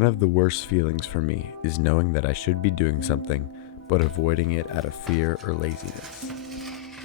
One of the worst feelings for me is knowing that I should be doing something, but avoiding it out of fear or laziness.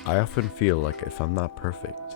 I often feel like if I'm not perfect,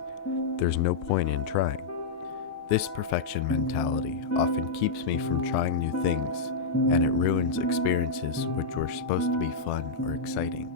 there's no point in trying. This perfection mentality often keeps me from trying new things, and it ruins experiences which were supposed to be fun or exciting.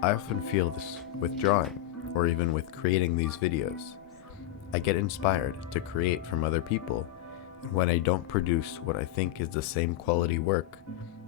I often feel this with drawing, or even with creating these videos. I get inspired to create from other people, and when I don't produce what I think is the same quality work,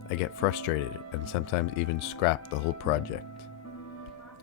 I get frustrated and sometimes even scrap the whole project.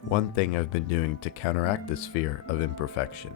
One thing I've been doing to counteract this fear of imperfection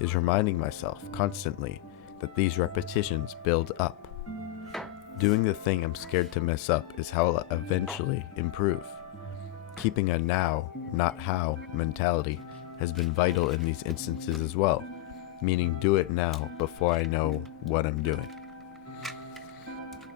is reminding myself constantly that these repetitions build up. Doing the thing I'm scared to mess up is how I'll eventually improve. Keeping a now, not how mentality has been vital in these instances as well, meaning do it now before I know what I'm doing.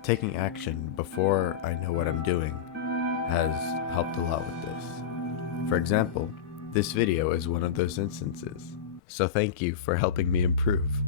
Taking action before I know what I'm doing has helped a lot with this. For example, this video is one of those instances, so thank you for helping me improve.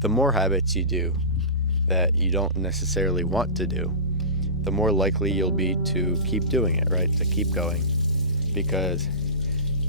The more habits you do that you don't necessarily want to do, the more likely you'll be to keep doing it, right? To keep going. Because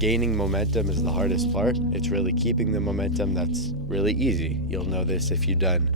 gaining momentum is the hardest part. It's really keeping the momentum that's really easy. You'll know this if you've done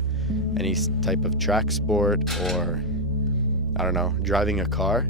any type of track sport or, driving a car.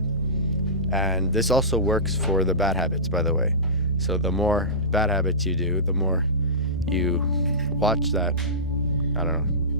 And this also works for the bad habits, by the way. So the more bad habits you do, the more you watch that,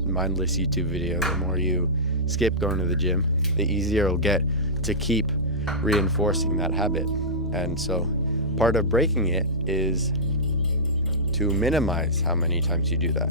mindless YouTube video, the more you skip going to the gym, the easier it'll get to keep reinforcing that habit. And so part of breaking it is to minimize how many times you do that.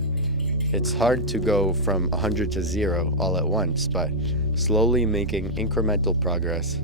It's hard to go from 100 to 0 all at once, but slowly making incremental progress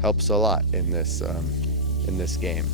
helps a lot in this game.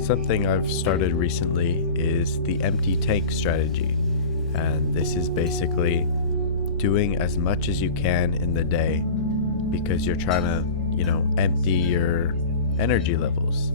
Something I've started recently is the empty tank strategy, and this is basically doing as much as you can in the day because you're trying to, empty your energy levels.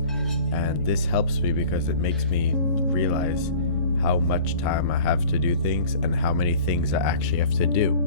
And this helps me because it makes me realize how much time I have to do things and how many things I actually have to do.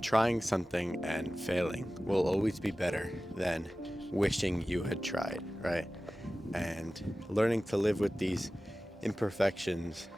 Trying something and failing will always be better than wishing you had tried, right? And learning to live with these imperfections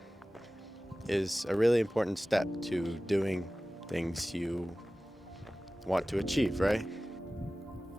is a really important step to doing things you want to achieve, right?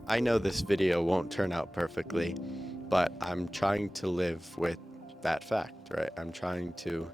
I know this video won't turn out perfectly, but I'm trying to live with that fact, right? I'm trying to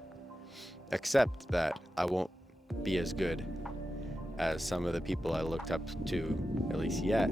accept that I won't be as good as some of the people I looked up to, at least yet.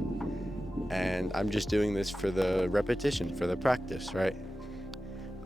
And I'm just doing this for the repetition, for the practice, right?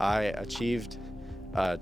I achieved a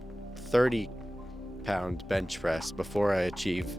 30-pound bench press before I achieve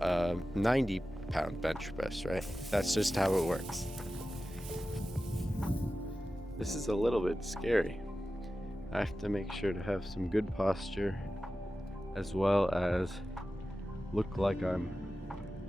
a 90-pound bench press, right? That's just how it works. This is a little bit scary. I have to make sure to have some good posture, as well as look like I'm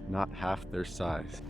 not half their size.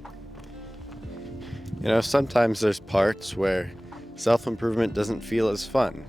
Sometimes there's parts where self-improvement doesn't feel as fun.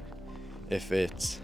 If it's,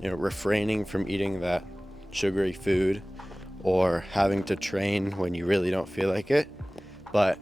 refraining from eating that sugary food or having to train when you really don't feel like it. But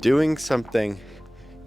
doing something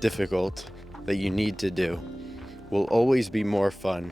difficult that you need to do will always be more fun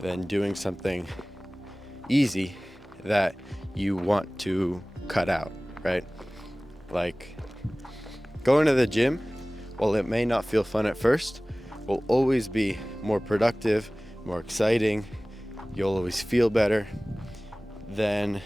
than doing something easy that you want to cut out, right? Like going to the gym, while it may not feel fun at first, will always be more productive, more exciting. You'll always feel better than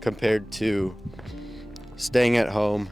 compared to staying at home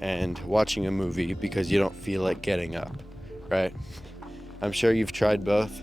and watching a movie because you don't feel like getting up, right? I'm sure you've tried both,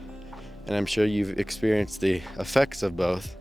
and I'm sure you've experienced the effects of both,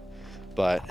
but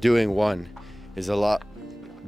doing one is a lot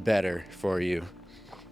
better for you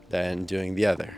than doing the other.